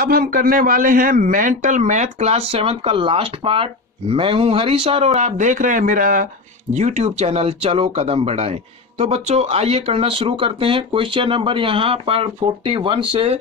अब हम करने वाले हैं मेंटल मैथ क्लास 7 का लास्ट पार्ट। मैं हूं हरी सर और आप देख रहे हैं मेरा यूट्यूब चैनल चलो कदम बढ़ाएं। तो बच्चों आइए करना शुरू करते हैं। क्वेश्चन नंबर यहाँ पर 41 से,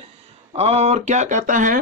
और क्या कहता है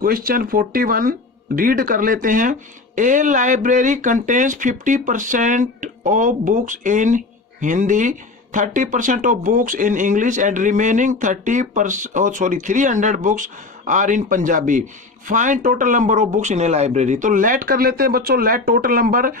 क्वेश्चन 41 रीड कर लेते हैं। A library contains 50% of books in Hindi, 30% of books in English and remaining 300 books are in Punjabi. Find total number of books in a library. तो लेट कर लेते हैं बच्चों, let total number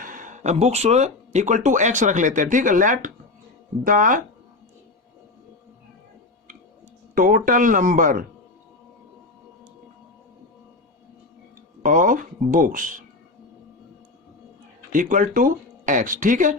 books equal to x रख लेते हैं। ठीक है, let the total number of books equal to x. ठीक है,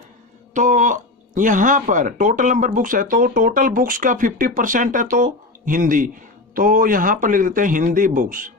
तो यहां पर टोटल नंबर बुक्स है तो टोटल बुक्स का 50% है तो हिंदी, तो यहां पर लिख देते हैं हिंदी बुक्स।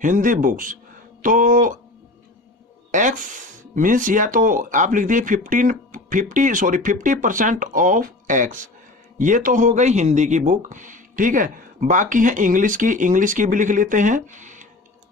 हिंदी बुक्स तो x मीन्स या तो आप लिख दिए 50% ऑफ x, ये तो हो गई हिंदी की बुक। ठीक है, बाकी है इंग्लिश की भी लिख लेते हैं।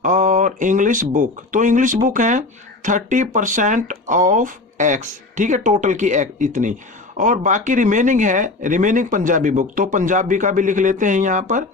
और इंग्लिश बुक, तो इंग्लिश बुक है 30% ऑफ एक्स। ठीक है, टोटल की इतनी, और बाकी रिमेनिंग पंजाबी बुक, तो पंजाबी का भी लिख लेते हैं यहाँ पर।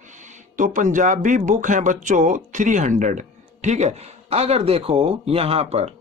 तो पंजाबी बुक है बच्चों 300। ठीक है, अगर देखो यहाँ पर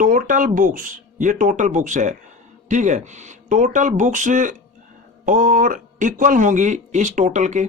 टोटल बुक्स, ये टोटल बुक्स है। ठीक है, टोटल बुक्स और इक्वल होंगी इस टोटल के।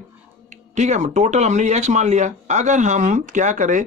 ठीक है, टोटल हमने एक्स मान लिया। अगर हम क्या करें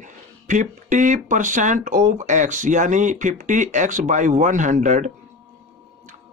50% ऑफ एक्स यानी 50x बाई 100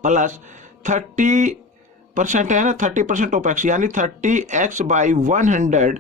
प्लस 30% है ना, 30% ऑफ एक्स यानी 30x बाई 100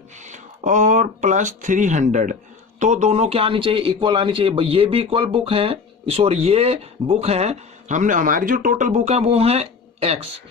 और प्लस 300, तो दोनों क्या आनी चाहिए, इक्वल आनी चाहिए। ये भी इक्वल बुक है, सॉरी ये बुक है, हमने हमारी जो टोटल बुक है वो है एक्स,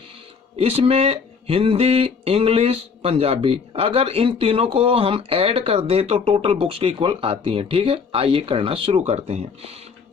इसमें हिंदी, इंग्लिश, पंजाबी, अगर इन तीनों को हम ऐड कर दें तो टोटल बुक्स के इक्वल आती हैं। ठीक है, आइए करना शुरू करते हैं।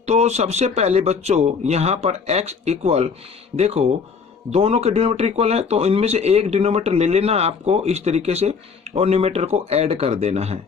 तो सबसे पहले बच्चों यहाँ पर x इक्वल, देखो दोनों के डिनोमीटर इक्वल है तो इनमें से एक डिनोमीटर ले लेना आपको इस तरीके से और न्यूमेटर को ऐड कर देना है।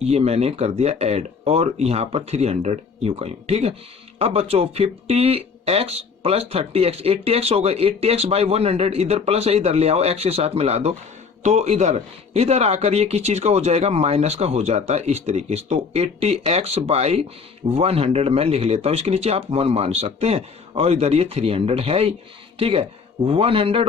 ये मैंने कर दिया ऐड, और यहाँ पर 300 यूं का यूं। ठीक है, अब बच्चों 50x प्लस 30x 80x हो गए। 80x बाई 100 इधर प्लस है, इधर ले आओ x के साथ मिला दो, तो इधर आकर ये किस चीज का हो जाएगा, माइनस का हो जाता है इस तरीके से। तो 80x बाई 100 मैं लिख लेता हूँ, इसके नीचे आप 1 मान सकते हैं, और इधर ये 300 है ही। ठीक है, 100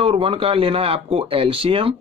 और 1 का लेना है आपको एलसीएम,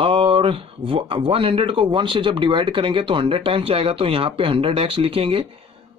और 100 को 1 से जब डिवाइड करेंगे तो 100 टाइम्स जाएगा, तो यहाँ पे 100x लिखेंगे,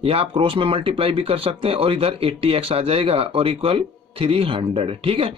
या आप क्रॉस में मल्टीप्लाई भी कर सकते हैं, और इधर 80x आ जाएगा और इक्वल 300। ठीक है,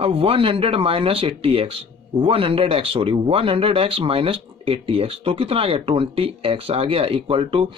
अब 100 minus 80x 100x minus 80x, तो कितना आ गया 20x आ गया, इक्वल टू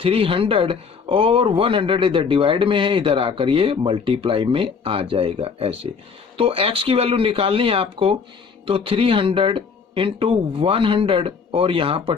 300, और 100 इधर डिवाइड में है, इधर आकर ये मल्टीप्लाई में आ जाएगा ऐसे। तो x की वैल्यू निकालनी है आपको, तो 300 इंटू 100 और यहाँ पर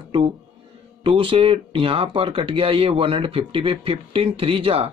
2 से यहाँ पर कट गया ये 150 पे, 15 3 जा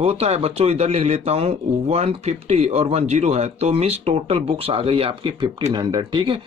होता है बच्चों, इधर लिख लेता हूँ 150 और 1 0 है, तो मिस टोटल बुक्स आ गई आपके 1500। ठीक है,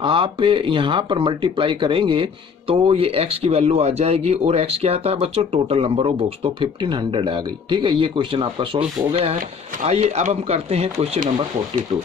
आप यहाँ पर मल्टीप्लाई करेंगे तो ये x की वैल्यू आ जाएगी, और x क्या आता है बच्चों, टोटल नंबर ऑफ बुक्स, तो 1500 आ गई। ठीक है, ये क्वेश्चन आपका सोल्व हो गया है। आइए अब हम करते हैं क्वेश्चन नंबर 42।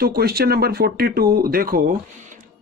तो क्वेश्चन नंबर 42 देखो,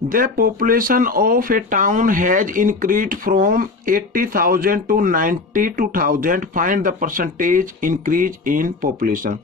The population of a town has increased from 80,000 to 92,000. Find the percentage increase in population.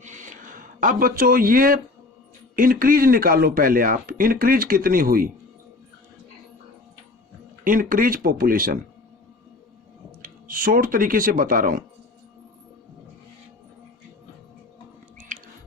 अब बच्चों ये इंक्रीज निकालो पहले आप, इंक्रीज कितनी हुई, इंक्रीज पॉपुलेशन शॉर्ट तरीके से बता रहा हूं।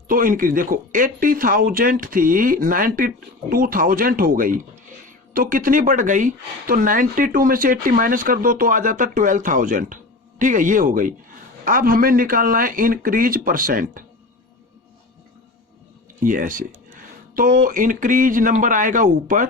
तो इंक्रीज देखो 80,000 थी 92,000 हो गई, तो कितनी बढ़ गई, तो 92 में से 80 माइनस कर दो तो आ जाता 12,000। ठीक है, ये हो गई। अब हमें निकालना है इंक्रीज परसेंट, ये ऐसे, तो इंक्रीज नंबर आएगा ऊपर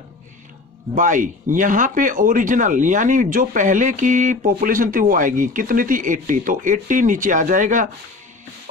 बाई, यहां पे ओरिजिनल यानी जो पहले की पॉपुलेशन थी वो आएगी, कितनी थी 80, तो 80 नीचे आ जाएगा,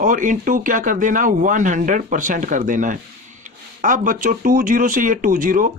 और इनटू क्या कर देना 100% कर देना है। अब बच्चों 2 0 से ये 2 0,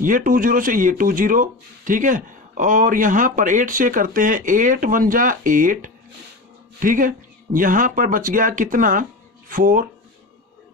ये 2 0 से ये 2 0, ठीक है। और यहाँ पर 8 से करते हैं 8 1 जा 8, ठीक है। यहाँ पर बच गया कितना 4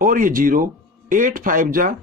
और ये 0, 8 5 जा,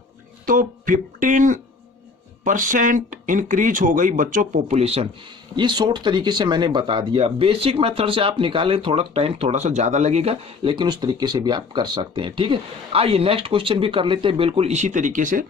तो 15% इंक्रीज हो गई बच्चों पॉपुलेशन। ये शॉर्ट तरीके से मैंने बता दिया। बेसिक मेथड से आप निकालें थोड़ा टाइम थोड़ा सा ज़्यादा लगेगा, लेकिन उस तरीके से भी आप कर सकते हैं, ठीक है। आइए नेक्स्ट क्वेश्चन भी कर लेते हैं बिल्कुल इसी तरीके से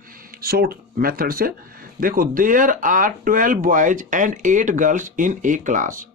शॉर्ट मेथड से। देखो, there are 12 boys and 8 girls in a class,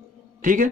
ठीक है।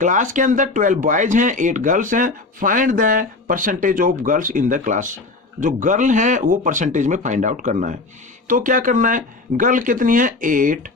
क्लास के अंदर 12 बॉयज हैं, 8 गर्ल्स हैं। Find the percentage of girls in the class. जो गर्ल है वो परसेंटेज में फाइंड आउट करना है। तो क्या करना है, गर्ल कितनी है 8,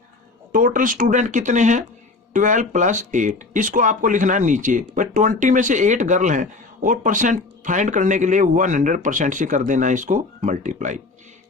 टोटल स्टूडेंट कितने हैं 12 प्लस 8, इसको आपको लिखना है नीचे। पर 20 में से 8 गर्ल हैं और परसेंट फाइंड करने के लिए 100% से कर देना है इसको मल्टीप्लाई,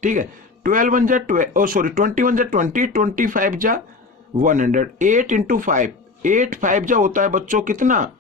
ठीक है। 12 1 जा 21 जा 20, 25 जा 100, 8 इंटू 5, 8 5 जा होता है बच्चों कितना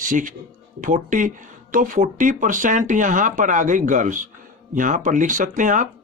40। तो 40% यहां पर आ गई गर्ल्स, यहां पर लिख सकते हैं आप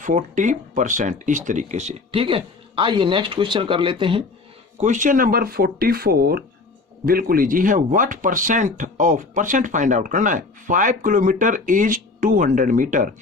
40% इस तरीके से, ठीक है। आइए नेक्स्ट क्वेश्चन कर लेते हैं। क्वेश्चन नंबर 44 बिल्कुल इजी है। What percent of, percent find out करना है। 5 किलोमीटर इज 200 मीटर,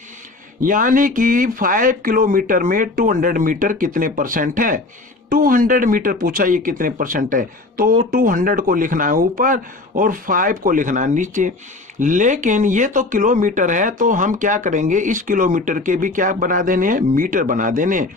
यानी कि 5 किलोमीटर में 200 मीटर कितने परसेंट है। 200 मीटर पूछा, ये कितने परसेंट है, तो 200 को लिखना है ऊपर और 5 को लिखना है नीचे। लेकिन ये तो किलोमीटर है, तो हम क्या करेंगे, इस किलोमीटर के भी क्या बना देने हैं, मीटर बना देने हैं।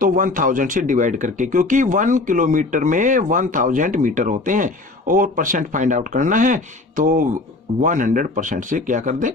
तो 1000 से डिवाइड करके, क्योंकि 1 किलोमीटर में 1000 मीटर होते हैं और परसेंट फाइंड आउट करना है, तो 100% से क्या कर दे,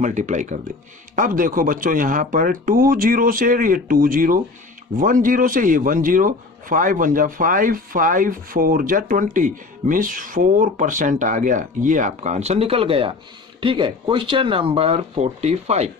मल्टीप्लाई कर दे। अब देखो बच्चों, यहाँ पर 2 0 से ये 2 0, 1 0 से ये 1 0, 5 1 जा 5, 5 4 जा 20, मीन्स 4% आ गया। ये आपका आंसर निकल गया, ठीक है। Question number 45।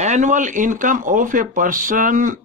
Annual income of a person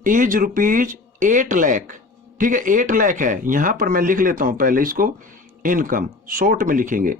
is ₹8 lakh, ठीक है। 8 लाख है, यहां पर मैं लिख लेता हूं पहले इसको, इनकम शॉर्ट में लिखेंगे।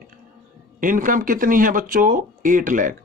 इनकम कितनी है बच्चों 8 लाख,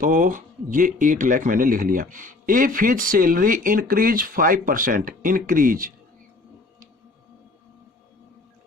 तो ये 8 लाख मैंने लिख लिया। If his salary increase 5%,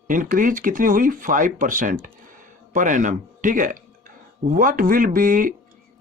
increase कितनी हुई 5% पर एनम, ठीक है। What will be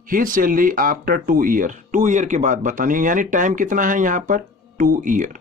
his salary after 2 year, 2 year के बाद बतानी है, यानी टाइम कितना है यहाँ पर 2 ईयर।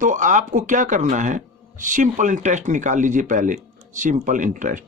तो आपको क्या करना है, सिंपल इंटरेस्ट निकाल लीजिए पहले, सिंपल इंटरेस्ट।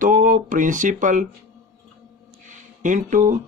तो principal into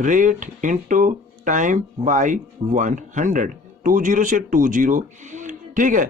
rate into time by 100, 2 0 से 2 0, ठीक है।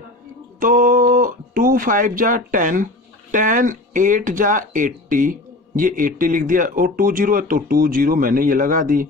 तो 2 5 जा 10, 10 8 जा 80, ये 80 लिख दिया, और 2 0 है तो 2 0 मैंने ये लगा दी,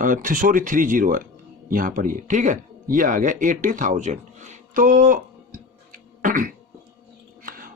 सॉरी 3 0 है यहाँ पर ये, ठीक है। ये आ गया 80,000। तो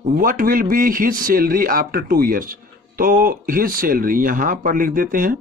what will be his salary after 2 years, तो हिज सैलरी यहां पर लिख देते हैं।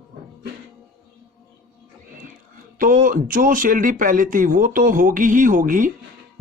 तो जो सैलरी पहले थी वो तो होगी ही होगी,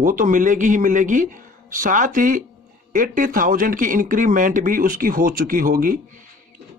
वो तो मिलेगी ही मिलेगी, साथ ही 80,000 की इंक्रीमेंट भी उसकी हो चुकी होगी,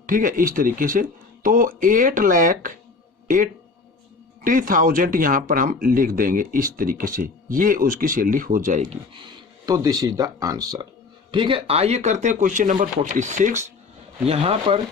ठीक है, इस तरीके से। तो 8,80,000 यहां पर हम लिख देंगे इस तरीके से, ये उसकी सैलरी हो जाएगी। तो दिस इज द आंसर, ठीक है। आइए करते हैं क्वेश्चन नंबर 46। यहां पर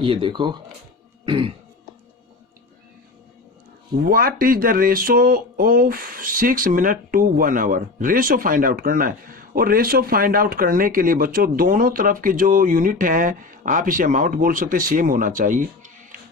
ये देखो, what is the ratio of 6 minute to 1 hour, ratio find out करना है। और रेशो फाइंड आउट करने के लिए बच्चों दोनों तरफ के जो यूनिट है, आप इसे अमाउंट बोल सकते हैं, सेम होना चाहिए।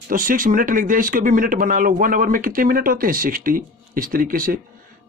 तो 6 मिनट लिख दिया, इसको भी मिनट बना लो। 1 आवर में कितने मिनट होते हैं 60, इस तरीके से,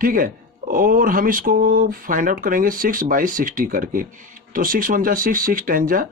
ठीक है। और हम इसको फाइंड आउट करेंगे 6/60 करके। तो 6 1 जा 6, 6 10 जा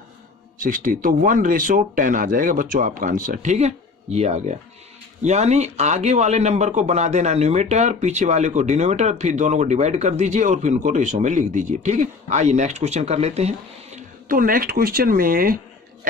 60, तो 1:10 आ जाएगा बच्चों आपका आंसर, ठीक है। ये आ गया, यानी आगे वाले नंबर को बना देना न्यूमेटर, पीछे वाले को डिनोमिनेटर, फिर दोनों को डिवाइड कर दीजिए और फिर उनको रेशो में लिख दीजिए, ठीक है। आइए नेक्स्ट क्वेश्चन कर लेते हैं। तो नेक्स्ट क्वेश्चन में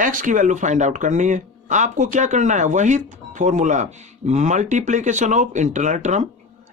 x की वैल्यू फाइंड आउट करनी है। आपको क्या करना है, वही formula, multiplication of internal term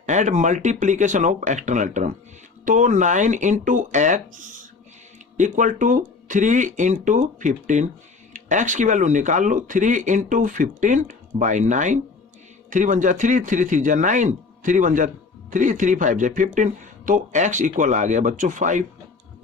and multiplication of external term. तो 9 into x equal to 3 into 15। X की वैल्यू निकाल लो, 3 इंटू 15 बाई 9, 3 1 जा 3, 3 3 जा 9, 3 1 जा 3, 3 5 जा 15, तो x इक्वल आ गया बच्चों 5।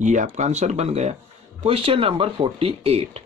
ये आपका आंसर बन गया। Question number 48,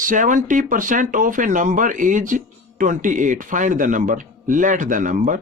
70% of a number is 28, find the number, let the number.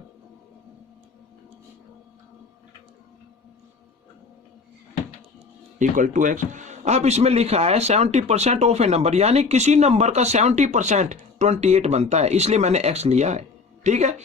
Equal to x. अब इसमें लिखा है 70% ऑफ ए नंबर, यानी किसी नंबर का 70% 28 बनता है, इसलिए मैंने x लिया है। ठीक है,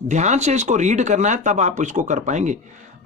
ध्यान से इसको रीड करना है, तब आप इसको कर पाएंगे।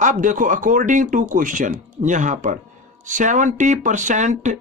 अब देखो, अकॉर्डिंग टू क्वेश्चन यहां पर 70%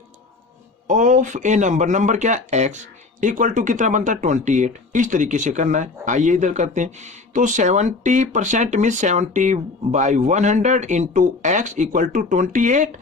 ऑफ ए नंबर, नंबर क्या x इक्वल टू कितना बनता है 28, इस तरीके से करना है। आइए इधर करते हैं। तो 70% में 70 by 100 into x equal to 28।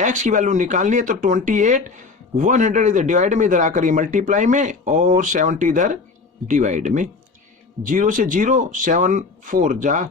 X की वैल्यू निकालनी है, तो 28 100 इधर डिवाइड में, इधर आकर ये मल्टीप्लाई में, और 70 इधर डिवाइड में। 0 से 0, 7 4 जा,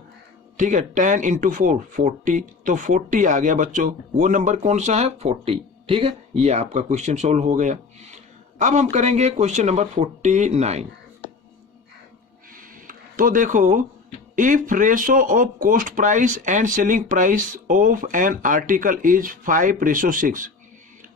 ठीक है, 10 इंटू 4 40, तो 40 आ गया बच्चों। वो नंबर कौन सा है 40। ठीक है, ये आपका क्वेश्चन सोल्व हो गया। अब हम करेंगे क्वेश्चन नंबर 49। तो देखो, if ratio of cost price and selling price of an article is 5:6,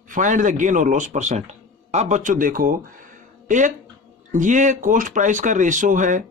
find the gain और लॉस परसेंट। अब बच्चों देखो, एक ये कॉस्ट प्राइस का रेशो है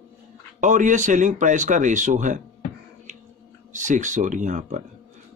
और ये सेलिंग प्राइस का रेशो है 6, सॉरी यहाँ पर।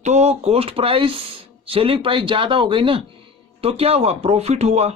तो कॉस्ट प्राइस सेलिंग प्राइस ज्यादा हो गई ना, तो क्या हुआ, प्रॉफिट हुआ।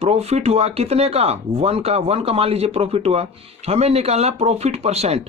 प्रॉफिट हुआ कितने का, 1 का, 1 का मान लीजिए प्रॉफिट हुआ। हमें निकालना प्रॉफिट परसेंट,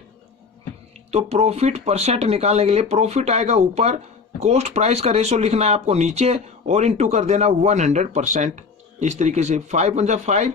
तो प्रॉफिट परसेंट निकालने के लिए प्रॉफिट आएगा ऊपर, कॉस्ट प्राइस का रेशो लिखना है आपको नीचे, और इनटू कर देना 100%। इस तरीके से 5 1 जा 5,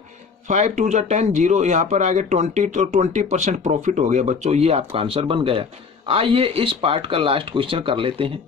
5 2 जा 10, 0 यहाँ पर आ गया 20, तो 20% प्रॉफिट हो गया बच्चों। ये आपका आंसर बन गया। आइए इस पार्ट का लास्ट क्वेश्चन कर लेते हैं।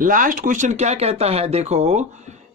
लास्ट क्वेश्चन क्या कहता है, देखो,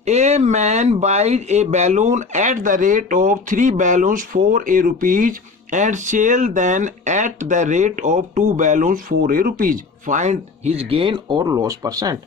a man buys a balloon at the rate of 3 balloons for a rupees and sell then at the rate of 2 balloons for a rupees, find his gain और loss percent.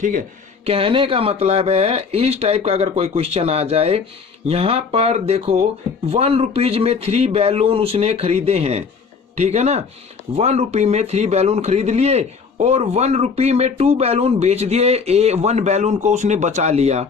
ठीक है, कहने का मतलब है, इस टाइप का अगर कोई क्वेश्चन आ जाए, यहां पर देखो 1 रुपीज में 3 बैलून उसने खरीदे हैं, ठीक है ना, 1 रुपये में 3 बैलून खरीद लिए और 1 रुपये में 2 बैलून बेच दिए। 1 बैलून को उसने बचा लिया,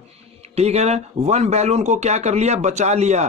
ठीक है ना, 1 बैलून को क्या कर लिया, बचा लिया।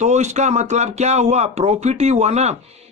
तो इसका मतलब क्या हुआ, प्रॉफिट ही हुआ ना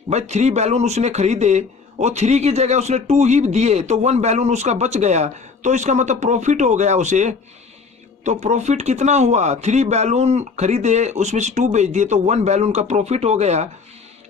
भाई। 3 बैलून उसने खरीदे और 3 की जगह उसने 2 ही दिए, तो 1 बैलून उसका बच गया, तो इसका मतलब प्रॉफिट हो गया उसे। तो प्रॉफिट कितना हुआ, 3 बैलून खरीदे उसमें से 2 बेच दिए, तो 1 बैलून का प्रॉफिट हो गया।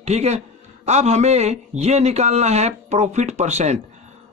ठीक है, अब हमें ये निकालना है प्रॉफिट परसेंट।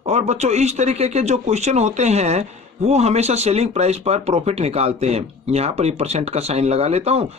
और बच्चों, इस तरीके के जो क्वेश्चन होते हैं वो हमेशा सेलिंग प्राइस पर प्रॉफिट निकालते हैं। यहाँ पर ये परसेंट का साइन लगा लेता हूँ।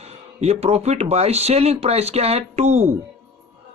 ये प्रॉफिट बाय सेलिंग प्राइस क्या है 2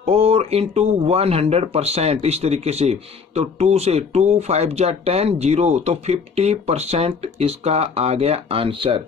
और इंटू 100%, इस तरीके से। तो 2 से 2, 5 जा 10, 0, तो 50% इसका आ गया आंसर।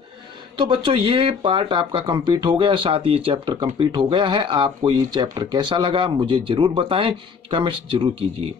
तो बच्चों, ये पार्ट आपका कंप्लीट हो गया, साथ ही ये चैप्टर कंप्लीट हो गया है। आपको ये चैप्टर कैसा लगा मुझे जरूर बताएं, कमेंट्स जरूर कीजिए।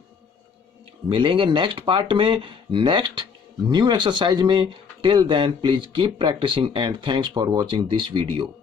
मिलेंगे नेक्स्ट पार्ट में, नेक्स्ट न्यू एक्सरसाइज में। Till then please keep practising and thanks for watching this video.